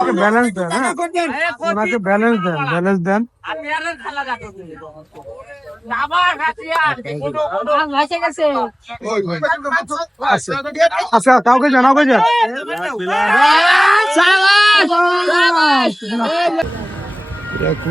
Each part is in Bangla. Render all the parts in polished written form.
ব্যালেন্স দেন, হ্যাঁ ওনাকে ব্যালেন্স দেন, ব্যালেন্স দেন। আচ্ছা কাউকে জানাও, কাউকে যান।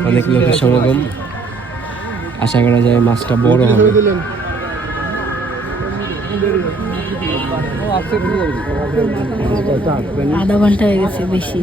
অনেক লোকের সমাগম, আশা করা যায় মাছটা বড় হবে। আধা ঘন্টা হয়ে গেছে বেশি।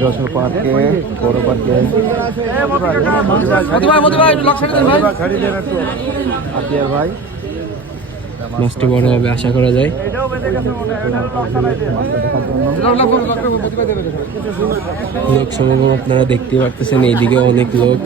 যশোর পার্কে, বড় পার্কে ভাই মাছটি বড় হবে আশা করা যায়। লোক সমাগম আপনারা দেখতে পারতেছেন, এইদিকেও অনেক লোক,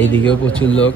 এইদিকেও প্রচুর লোক।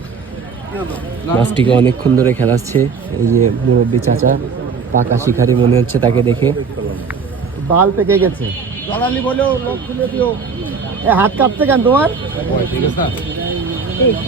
মাছটিকে অনেকক্ষণ ধরে খেলাচ্ছে। এই যে মুরব্বী চাচা, পাকা শিকারি মনে হচ্ছে তাকে দেখে। বাল পেকে গেছে, হাত কাঁপছে কেন তোমার?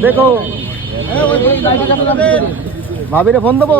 দেখো ভাবিরে ফোন দেবো।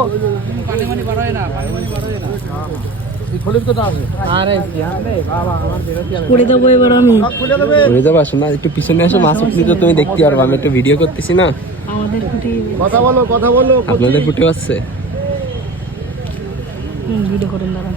একটু পিছনে আসো, মাছ উঠলি তো তুমি দেখতে পারবো, আমি একটু ভিডিও করতেছি না। কথা বলো, কথা বলো। আপনাদের ফুটে আসছে ভিডিও করুন দাঁড়ান।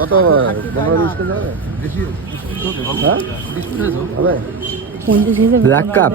কত 15-20 কেজি হবে? হ্যাঁ 20 কেজি হবে। ব্ল্যাক কাপ,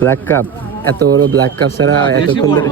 ব্ল্যাক কাপ এত বড় ব্ল্যাক কাপ ছাড়া এতক্ষণ ধরে,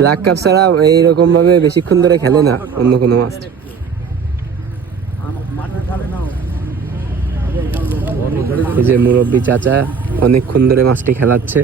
ব্ল্যাক কাপ ছাড়া এইরকম ভাবে বেশিক্ষণ ধরে খেলে না অন্য কোনো মাছ। এই যে মুরব্বী চাচা অনেকক্ষণ ধরে মাছটি খেলাচ্ছে।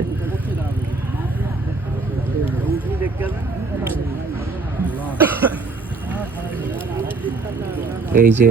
এই যে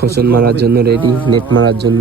খোসন মারার জন্য রেডি, নেট মারার জন্য।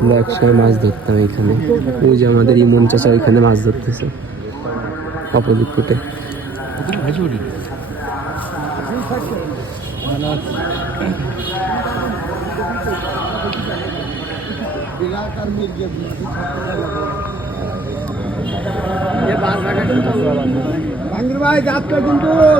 আমরা একসময় মাছ ধরতাম এখানে। ওই যে আমাদের ইমন চাচা ওইখানে মাছ ধরতেছে অপোজিট ফুটে।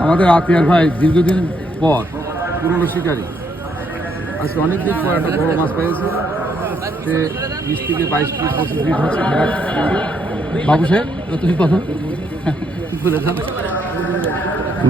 আমাদের আতিয়ার ভাই দীর্ঘদিন পর পুরনো শিকারী, আজকে অনেকদিন পর একটা বড় মাছ পেয়েছে। সে 20 থেকে 22 ফিট 25 ফিট হচ্ছে খেলা। বাবু সাহেব তুমি কথা বলে যাও।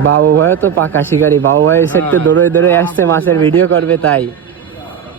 বাবু ভাই তো পাকা শিকারী, বাবু ভাই সেটতে দৌড়ে দৌড়ে আসছে মাছের ভিডিও করবে, তাই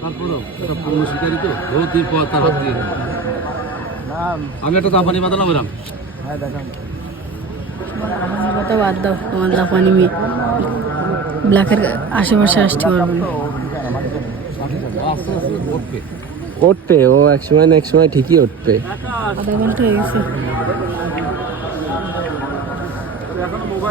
তারপরেও একটা পুরনো শিকারী তো বহুত দিন পর তার হাত দিয়ে আমি একটা জাপানি বাদানা বেরাম। কথা বাদ দাও, তোমার জাপানি মেয়ে ব্ল্যাকের আশেপাশে আসতে পারবে না। উঠবে ও একসময় না একসময় ঠিকই উঠবে। আধা ঘন্টা হয়ে গেছে।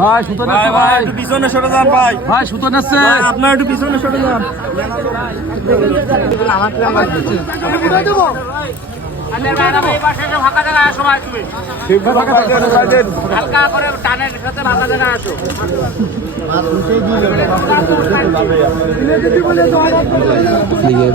ভাই সুতো নাচ্ছে, ভাই একটু পিছনে সরে যান ভাই। ভাই সুতো নাচ্ছে, আপনার একটু পিছনে সরে যান।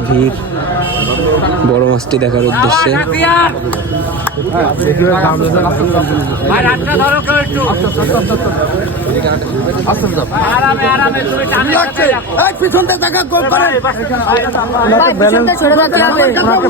ভিড় বড় মাছটি দেখার উদ্দেশ্যে।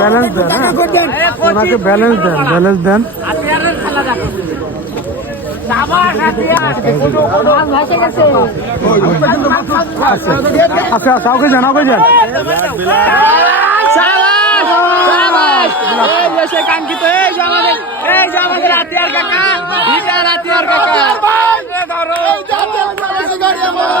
ব্যালেন্স দেন, ওনাকে ব্যালেন্স দেন, ব্যালেন্স দেন। আচ্ছা কাউকে জানাও, কাউকে যান।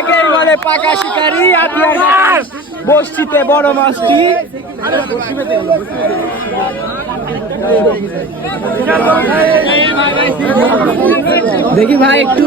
একেই বলে পাকা শিকারি আতিয়ার বস্তিতে বড় মাছটি। দেখি ভাই একটু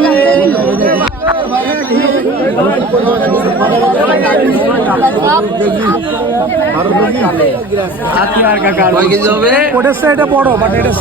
এটা বড় বাট এটা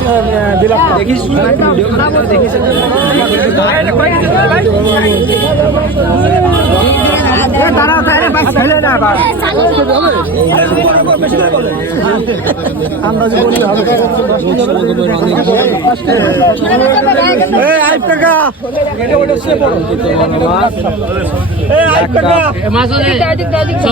দেখিস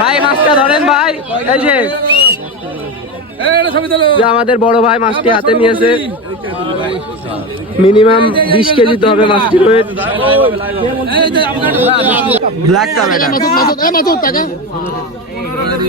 ভাই মাছটা ধরেন ভাই, এই যে আমাদের বড় ভাই মাছটি হাতে নিয়েছে, মিনিমাম 20 কেজি তো হবে মাছটির ওয়েট। ব্ল্যাক কামেরা,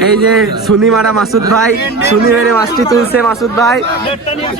এই যে সুনি মারা মাসুদ ভাই, সুনি মেরে মাছটি তুলছে মাসুদ ভাই।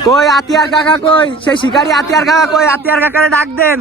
কই আতিয়ার কাকা কই, সেই শিকারি আতিয়ার কাকা কই? আতিয়ার কাকারে ডাক দেন।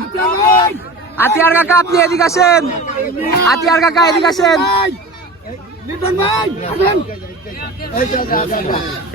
আতিয়ার কাকা আপনি এদিকে আসেন, আতিয়ার কাকা এদিকে আসেন।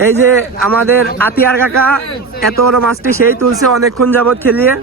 এই যে আমাদের আতিয়ার কাকা এত বড় মাছটি সেই তুলছে অনেকক্ষণ যাবত খেলিয়ে।